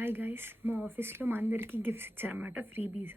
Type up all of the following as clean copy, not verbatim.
Hi guys, మా ఆఫీస్లో మా అందరికీ గిఫ్ట్స్ ఇచ్చారన్నమాట. ఫ్రీబీస్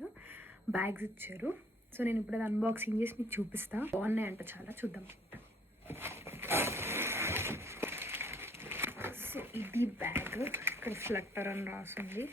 బ్యాగ్స్ ఇచ్చారు. సో నేను ఇప్పుడు అది అన్బాక్సింగ్ చేసి మీకు చూపిస్తా. బాగున్నాయంట చాలా, చూద్దాం. సో ఇది బ్యాగ్, ఇక్కడ ఫ్లట్టర్ అని రాసింది.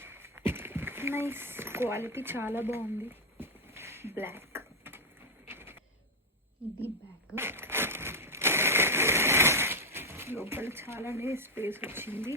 నైస్ క్వాలిటీ, చాలా బాగుంది. బ్లాక్. ఇది బ్యాగ్, లోపల చాలానే స్పేస్ వచ్చింది.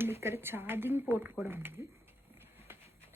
అండ్ ఇక్కడ ఛార్జింగ్ పోర్ట్ కూడా ఉంది.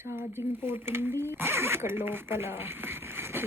ఛార్జింగ్ పోర్ట్ ఉంది. ఇక్కడ లోపల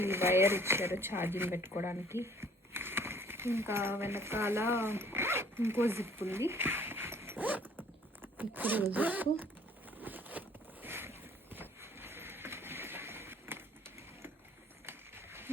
ఈ వైర్ ఇచ్చారు ఛార్జింగ్ పెట్టుకోవడానికి. ఇంకా వెనకాల ఇంకో జిప్ ఉంది. ఇక్కడ జిప్,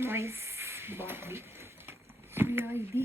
నైస్ బాగుంది. ఇది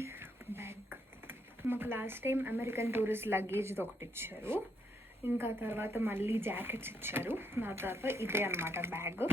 బ్యాగ్. మాకు last time American tourist luggage ఒకటి ఇచ్చారు. ఇంకా తర్వాత మళ్ళీ జాకెట్స్ ఇచ్చారు. నా తర్వాత ఇదే అన్నమాట బ్యాగ్.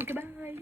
Okay bye.